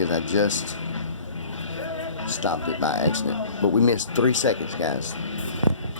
because I just stopped it by accident. But we missed 3 seconds, guys.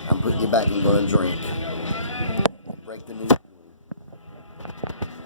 I'm putting you back and going to drink. Break the news.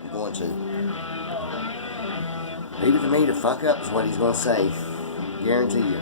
I'm going to. Leave it to me to fuck up is what he's going to say. Guarantee you.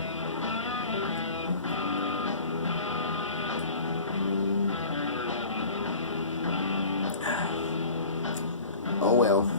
Oh well.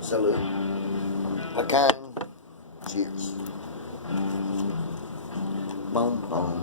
Salute. My kind. Cheers. Boom, boom.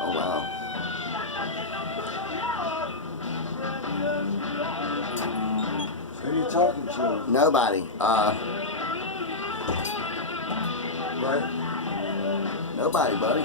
Oh wow. Who are you talking to? Nobody. Right? Nobody, buddy.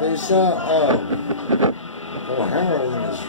They saw, heroin is.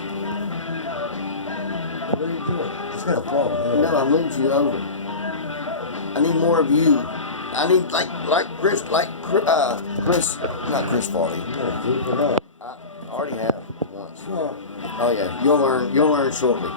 What are you doing? It's gonna fall. No, I moved you over. I need more of you. I need Chris, not Chris Farley. Yeah, group it up. I already have once. Well, Oh yeah, you'll learn shortly.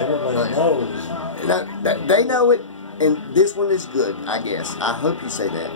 everybody knows. They know it, and this one is good, I guess. I hope you say that.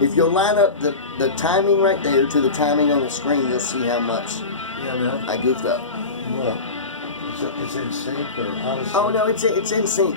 If you'll line up the timing right there to the timing on the screen, you'll see how much Yeah, man. I goofed up. Well, it's in sync or out of sync. Oh no, it's in sync.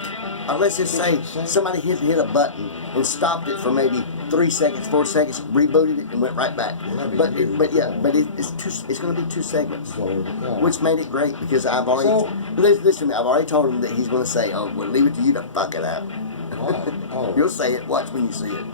Let's just say somebody hit a button and stopped it for maybe 3 seconds, 4 seconds, rebooted it and went right back. But it's going to be 2 segments, which made it great because I've already listen to me. I've already told him that he's going to say, "Oh, we'll leave it to you to fuck it up." Oh. You'll say it. Watch when you see it.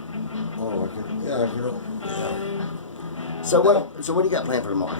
Oh, I can, yeah, you know, yeah. So what do you got planned for tomorrow?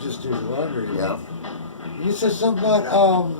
Just do the laundry. Yeah. You said something about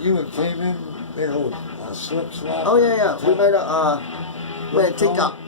you and Cayman made a little slip slap. Oh yeah. We made a TikTok.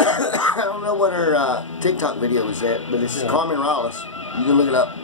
I don't know what her TikTok video is at, but it's Carmen Wallace. You can look it up.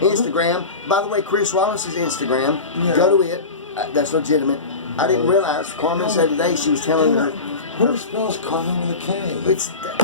Instagram. By the way, Chris Wallace's Instagram. Yeah. Go to it. That's legitimate. I didn't realize. Carmen said today she was telling her. Who spells Carmen with a K?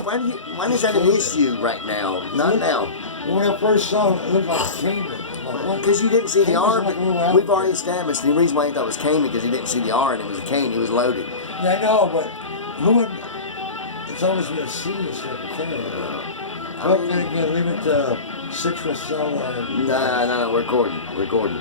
Why is that an issue right now? Not now. When I first saw it, it looked like Cayman. Because you didn't see the R. Like We've already established the reason why he thought it was Cayman because he didn't see the R and it was a cane. He was loaded. Yeah, I know, but who would? It's always been a C instead of a K. I'm going to leave it to citrus cell. No, we're recording.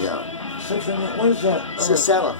Yeah. Citrus, what is that? Cicella.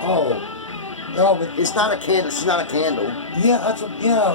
Oh. No, but it's not a candle. It's not a candle. Yeah,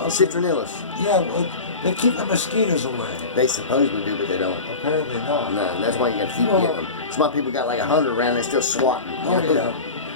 Citronellus. Yeah, well, they keep the mosquitoes away. They supposedly do, but they don't. Apparently not. No, that's why you got to keep getting them. Some of people got like 100 around and they're still swatting. Oh yeah.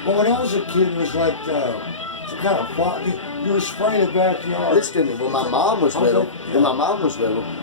Well, when I was a kid, it was like some kind of fog. You were spraying the backyard. Listen to me. When my mom was little,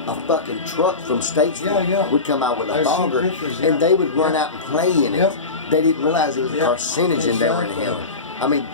a fucking truck from Statesville would come out with a fogger, and they would run out and play in it. Yep. They didn't realize it was a carcinogen they were inhaling. I mean,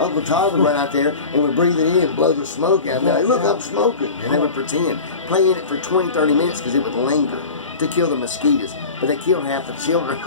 Uncle Todd would run out there and would breathe it in and blow the smoke out. Like, look, I'm smoking. And they would pretend. Play in it for 20, 30 minutes because it would linger to kill the mosquitoes. But they killed half the children.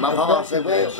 My mom said, well,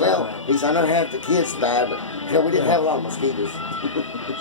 he said, I know half the kids died, but hell, we didn't have a lot of mosquitoes.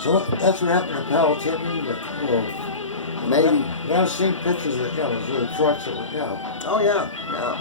So that's what happened to Powell Tippy, but maybe. But I've seen pictures of those little trucks that were, Oh yeah,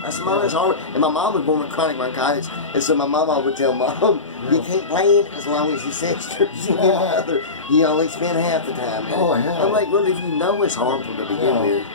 that's hard. And my mom was born with chronic bronchitis, and so my mama would tell Mom, you can't play it as long as your sisters and your mother. You only spend half the time. Oh hell. I'm like, well, if you know it's harmful to begin with,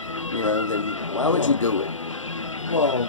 then why would you do it? Well,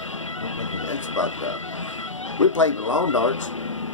that's fucked up. We played the lawn darts.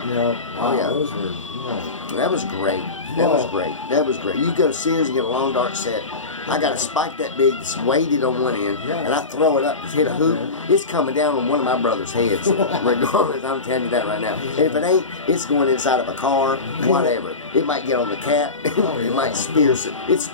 Yeah. Oh yeah. Those were, That was great. That was great. You go to Sears and get a lawn dart set. I got a spike that big, it's weighted on one end, and I throw it up to hit a hoop. It's coming down on one of my brother's heads. Regardless, I'm telling you that right now. And if it ain't, it's going inside of a car, whatever. It might get on the cat. It might spear. It's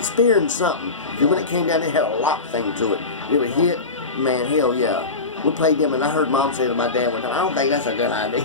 spearing something. And when it came down, it had a lock thing to it. It would hit, man, hell yeah. we played them, and I heard Mom say to my dad one time, I don't think that's a good idea.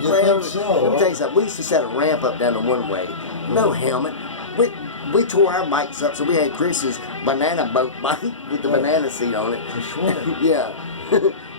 You Well, think so? let me tell you something. We used to set a ramp up down the one way. No helmet. We tore our bikes up, so we had Chris's banana boat bike with the banana seat on it. To swim. Yeah.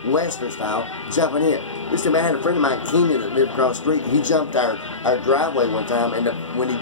Western style, jumping in. This time I had a friend of mine, Keenan, that lived across the street. He jumped our driveway one time, and when he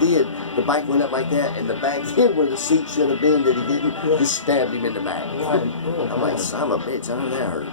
did, the bike went up like that, and the back end where the seat should have been that he didn't, just stabbed him in the back. I'm like, son of a bitch, I know that hurt.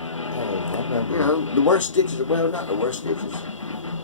You know, the worst stitches, well, not the worst stitches.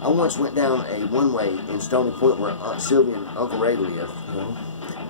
I once went down a one-way in Stony Point where Aunt Sylvia and Uncle Ray lived,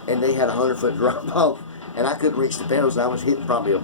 and they had a 100-foot drop-off, and I couldn't reach the pedals, and I was hitting probably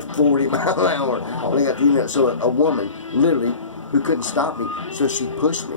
40 miles an hour. When I got to that, so a woman, literally, who couldn't stop me, so she pushed me.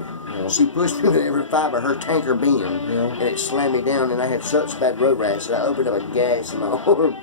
She pushed me with every fiber, her tanker beam, and it slammed me down, and I had such bad road rash that I opened up a gash in my arm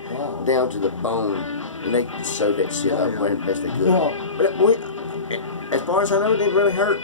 down to the bone, and they sewed that shit up the best they could. But boy, as far as I know, it didn't really hurt.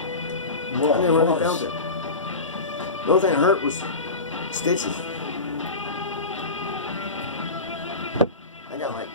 I never really felt it. The only thing that hurt was stitches. I got like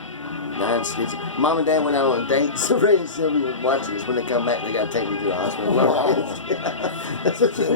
9 stitches. Mom and Dad went out on dates. Ray and Sylvia were watching us. When they come back, they got to take me to the hospital.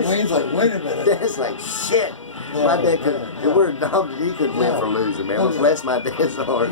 Wayne's like, wait a minute. Dad's like, shit. My dad couldn't, and we're adopted, he couldn't win for losing, man. Bless my dad's heart.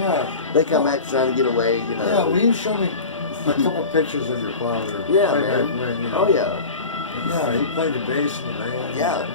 They come back trying to get away, you know. Yeah, will you show me a couple pictures of your father? Yeah, man. When, you know. Oh, yeah. Yeah, he played the bass in the band. Yeah.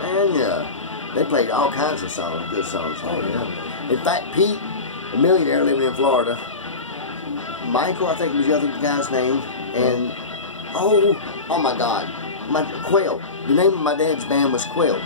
Man, yeah. They played all kinds of songs, good songs. Oh, yeah. In fact, Pete, a millionaire living in Florida, Michael, I think was the other guy's name, and oh my God, Quail. The name of my dad's band was Quail.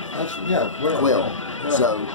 Quail. Yeah. So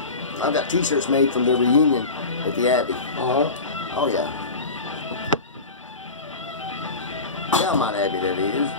I've got T-shirts made from their reunion at the Abbey. Oh yeah. Belmont Abbey, that is.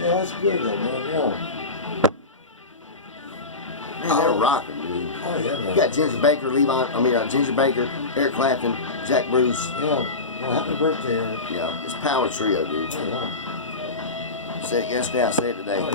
Yeah, that's good though, man. Yeah. Man, they're rocking, dude. Oh yeah, man. You got Ginger Baker, Eric Clapton, Jack Bruce. Yeah. Well, happy birthday, Eric. Yeah, it's power trio, dude. Oh yeah. Said it yesterday, I said it today. Oh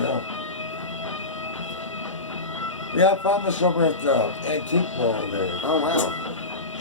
yeah. Yeah, I found this over at the Antique Mall there. Oh wow.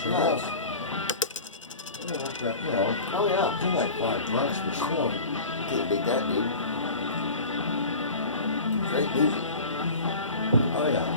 Nice. Yeah, like that, you know. Oh yeah. It's like $5, but still. Can't beat that, dude. Great music. Oh yeah.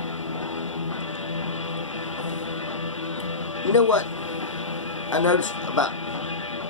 You know what? I noticed about,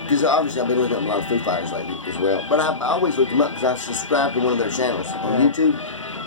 because obviously I've been looking at a lot of Foo Fighters lately as well, but I always look them up because I subscribe to one of their channels on YouTube.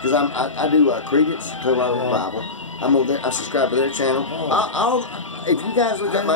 Because I do Credence Clearwater Revival. I'm on there. I subscribe to their channel. If you guys look at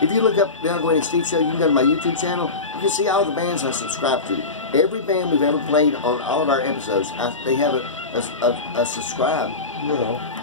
if you look up the Uncle Eddie and Steve Show, you can go to my YouTube channel. You can see all the bands I subscribe to. Every band we've ever played on all of our episodes, they have a subscribe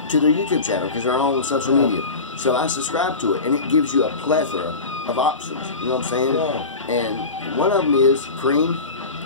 to their YouTube channel because they're all on social media. So I subscribe to it, and it gives you a plethora of options. You know what I'm saying? And one of them is Cream,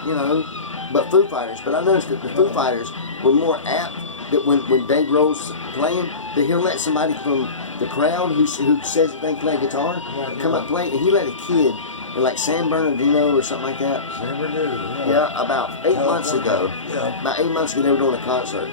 you know, but Foo Fighters. But I noticed that the Foo Fighters were more apt that when Dave Grohl's playing, that he'll let somebody from the crowd who says that they can play guitar come up and play, and he let a kid in like San Bernardino or something like that. San Bernardino, yeah, about 8 months ago. Yeah. About 8 months ago, they were doing a concert,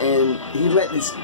and he let this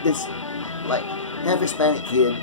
like half Hispanic kid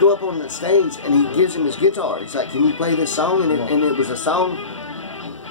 go up on the stage, and he gives him his guitar. He's like, "Can you play this song?" And it was a song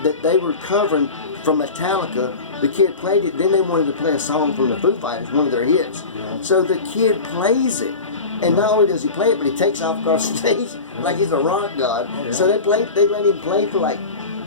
that they were covering from Metallica. The kid played it, then they wanted to play a song from the Foo Fighters, one of their hits. So the kid plays it, and not only does he play it, but he takes off across the stage like he's a rock god. So they let him play for like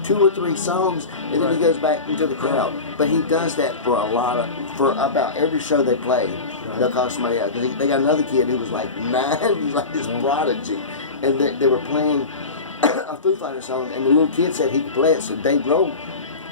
2 or 3 songs, and then he goes back into the crowd. But he does that for about every show they play. They'll call somebody out. They got another kid who was like 9, he's like this prodigy, and they were playing a Foo Fighter song, and the little kid said he could play it, so Dave Grohl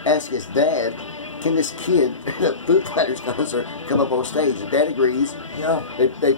asked his dad, can this kid at the Foo Fighters concert come up on stage? The dad agrees. Yeah. The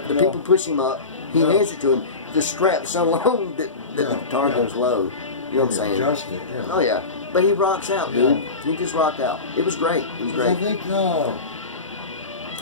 people push him up. He hands it to him. The strap's so long that the guitar goes low. You know what I'm saying? Adjust it, yeah. Oh yeah. But he rocks out, dude. He just rocked out. It was great. It was great. I think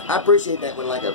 I appreciate that when like a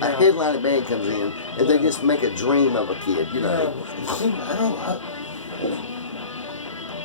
headlining band comes in and they just make a dream of a kid, you know.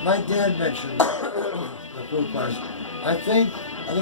My dad mentioned Foo Fighters. I think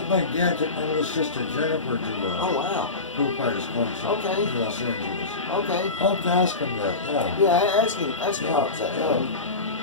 my dad took my little sister Jennifer to Oh wow. Foo Fighters concert Okay. in Los Angeles. Okay. I'll have to ask him that. Yeah. Yeah, ask him how it's that.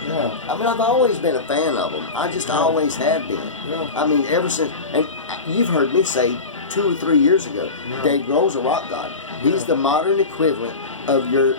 Yeah. I mean, I've always been a fan of them. I just always have been. Yeah. I mean, ever since, and you've heard me say 2 or 3 years ago, Yeah. Dave Grohl's a rock god. He's the modern equivalent of your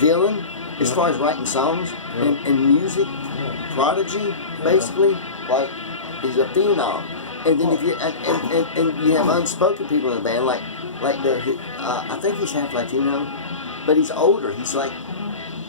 Dylan, as far as writing songs and music, prodigy, basically. Like, he's a phenom. And then if you and you have unspoken people in the band, like I think he's half Latino, but he's older. He's like,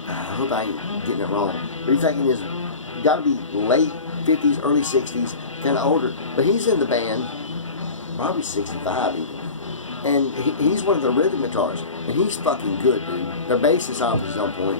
I hope I ain't getting it wrong, but he's like in his, got to be late 50s, early 60s, kind of older. But he's in the band, probably 65 even. And he's one of the rhythm guitarists, and he's fucking good, dude. Their bass is obviously on point.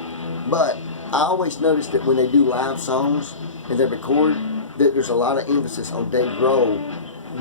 But I always noticed that when they do live songs and they record, that there's a lot of emphasis on Dave Grohl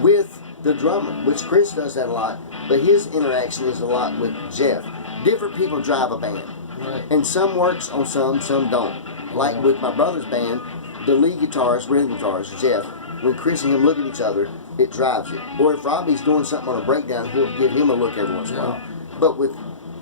with the drummer, which Chris does that a lot, but his interaction is a lot with Jeff. Different people drive a band. Right. And some works on some don't. Like with my brother's band, the lead guitarist, rhythm guitarist, Jeff, when Chris and him look at each other, it drives it. Or if Robbie's doing something on a breakdown, he'll give him a look every once in a while. But with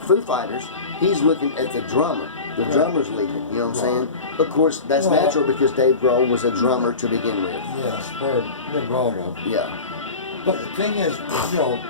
Foo Fighters, he's looking at the drummer. The drummer's leading, you know what I'm saying? Of course, that's natural because Dave Grohl was a drummer to begin with. Yes, they're grown up. Yeah. But the thing is, you know,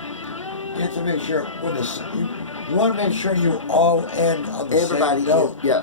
you have to make sure when you want to make sure you all end on the Everybody, same note. yeah.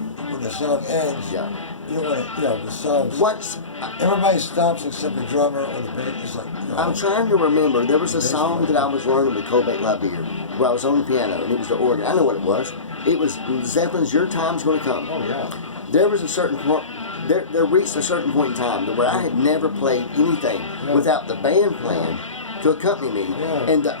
When the song ends, Yeah. you don't want to, you know, the songs. What's Everybody stops except the drummer or the bass. It's like, you know, I'm trying to remember. There was a song that I was learning with Colbeck LaBeer, where I was on the piano, and it was the organ. I know what it was. It was Zeppelin's "Your Time's Gonna Come." oh yeah. There was a certain point. There reached a certain point in time where I had never played anything without the band playing to accompany me. Yeah. And the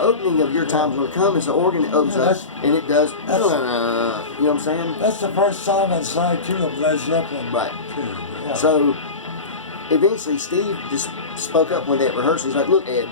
opening of "Your Time's Gonna Come" is the organ that opens up, and it does. You know what I'm saying? That's the first song on side 2 of Led Zeppelin. Right. Too. Yeah. So eventually Steve just spoke up one day at rehearsal. He's like, "Look, Ed,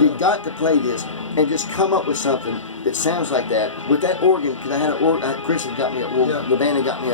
you've got to play this and just come up with something that sounds like that with that organ." Because I had an organ. Chris had got me the band had got me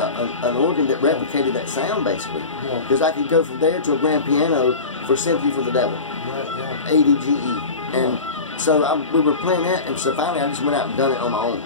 an organ that replicated that sound basically. Yeah. Because I could go from there to a grand piano for "Sympathy for the Devil," Right, yeah. ADGE, and so we were playing that, and so finally I just went out and done it on my own.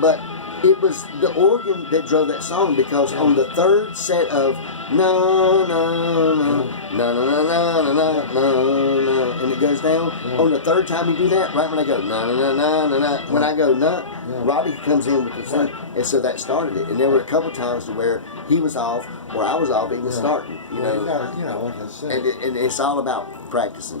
But it was the organ that drove that song because on the third set of no no no no no no no no no no, and it goes down. On the third time you do that, right when I go no no no no no no, when I go no, Robbie comes in with the thing, and so that started it. And there were a couple times to where he was off or I was off even starting, you Well, know. you gotta, you know, like I said, And it's all about practicing.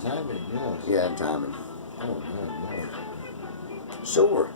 timing, yes. Yeah, and timing. Oh, man, no. Sure.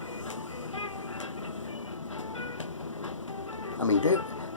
I mean,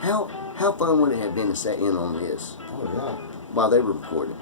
how fun would it have been to sit in on this Oh, yeah. while they were recording?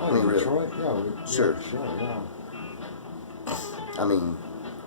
Oh, I mean, really. Detroit? Yeah, Sure. yeah. I mean,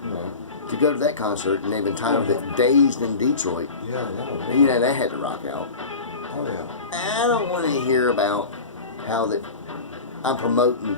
You know, to go to that concert and they've entitled it "Dazed in Detroit," yeah, yeah. you know, that had to rock out. Oh, yeah. I don't want to hear about how that I'm promoting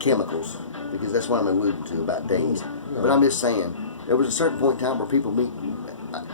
chemicals because that's what I'm alluding to about Dazed. Yeah. But I'm just saying, there was a certain point in time where people meet.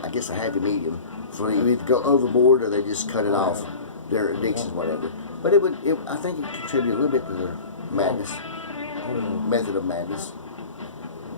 I guess I had to meet them. So they either go overboard or they just cut it off, their addictions, whatever. But I think it contributed a little bit to their madness, Oh, yeah. method of madness,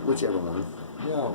whichever one. Yeah.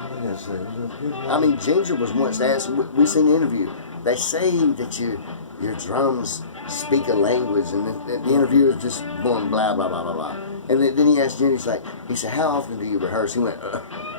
What did I say? It was a good I mean, Ginger was once asked, we seen the interview, they say that your drums speak a language, and the interviewer is just going blah, blah, blah, blah, blah. And then he asked Ginger, he said, how often do you rehearse? He went,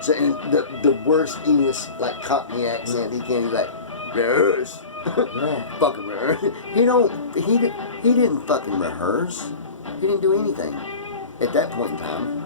So in the worst English, like Cockney accent, he can't, he's like, rehearse. Yeah. Fucking rehearse. He didn't fucking rehearse. He didn't do anything at that point in time.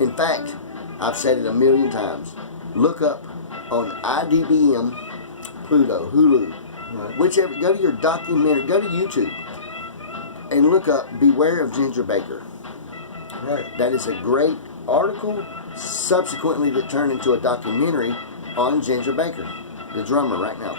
In fact, I've said it a million times. Look up on IDBM, Pluto, Hulu, Right. whichever. Go to your documentary. Go to YouTube and look up "Beware of Ginger Baker." Right. That is a great article. Subsequently, that turned into a documentary on Ginger Baker, the drummer, right now.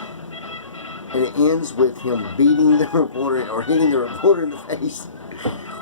And it ends with him beating the reporter or hitting the reporter in the face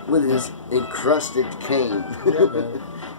with his encrusted cane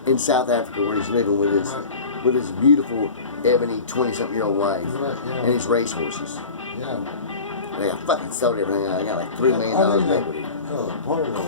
in South Africa, where he's living with his beautiful ebony 20-something-year-old wife Right, yeah. and his racehorses. Yeah. I fucking sold everything. I got like $3 million in equity. Polo.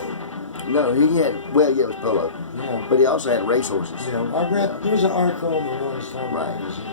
No, he had, well, yeah, it was polo. Yeah. But he also had racehorses. Yeah, I read, there was an article in the Rolling Stone Right. magazine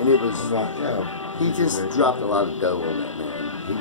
And it was, about, yeah. he just dropped a lot of dough on that, man. He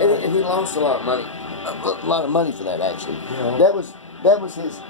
did. And he lost a lot of money. A lot of money for that, actually. Yeah. That was his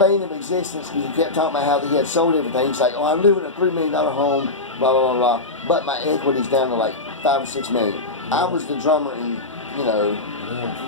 bane of existence, because he kept talking about how he had sold everything. He's like, oh, I'm living in a $3 million home, blah, blah, blah, blah. But my equity's down to like 5 or 6 million. I was the drummer, and, you know,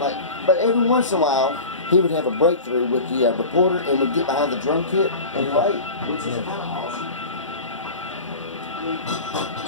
like, but every once in a while, he would have a breakthrough with the reporter and would get behind the drum kit and play, which is kind of awesome.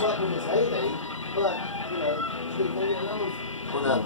But in his heyday, but, you know, Steve, can you know or no?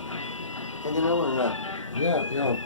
Can you know or no? Yeah.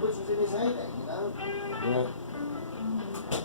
Which was in his heyday, you know? Yeah.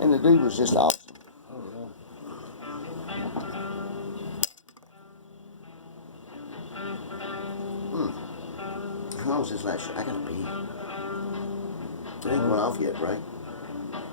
And the dude was just awesome. Oh, How long was this last year? I gotta pee. It ain't going off yet, right?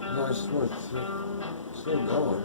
yeah. No, it's still going.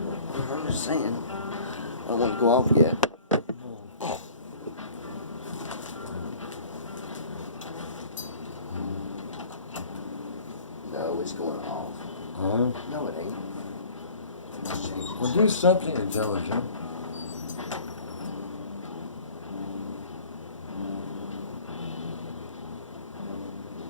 I'm just saying. I don't want to go off yet. No, it's going off. Huh? No, it ain't. Let's change this. Well, do something intelligent.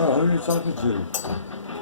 Oh, who are you talking to?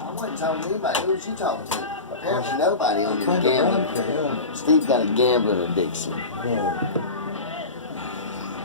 I wasn't talking to anybody. Who was you talking to? Apparently nobody on your gambling. Yeah. Steve's got a gambling addiction. Oh,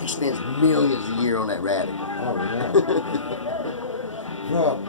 He spends millions a year on that rabbit. oh yeah. Well,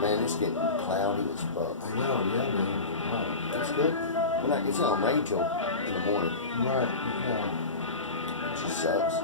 Man, it's getting cloudy as fuck. I know, yeah, man. Wow. That's good. We're not, it's on Rachel in the morning. Right, yeah. It just sucks.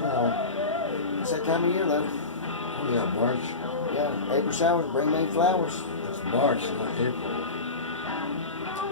Well, It's that time of year though. oh yeah, March. Yeah, April showers bring May flowers. It's March, not April.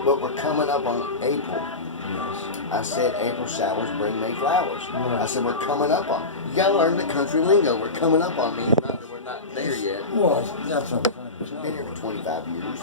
But we're coming up on April. Yes. I said April showers bring May flowers. Right. I said we're coming up on. You gotta learn the country lingo. We're coming up on me. Not that we're not there yet. Well, that's what I'm trying to tell Been here you. for 25 years.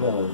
Well,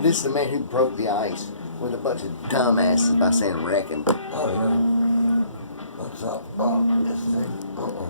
This is the man who broke the ice with a bunch of dumbasses by saying reckon. oh yeah. What's up? Oh, this thing. Uh-oh.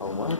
Oh what?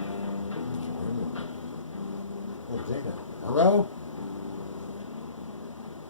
Oh, Dana. Hello?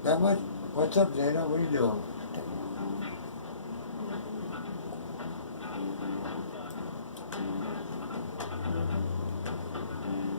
That what? What's up, Dana? What are you doing?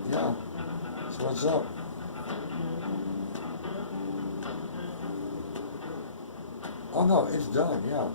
Yeah. So what's up? Oh no, it's done. Yeah.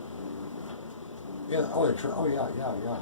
Yeah. Oh, oh yeah.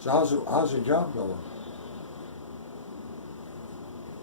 So how's the job going?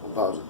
We'll pause it.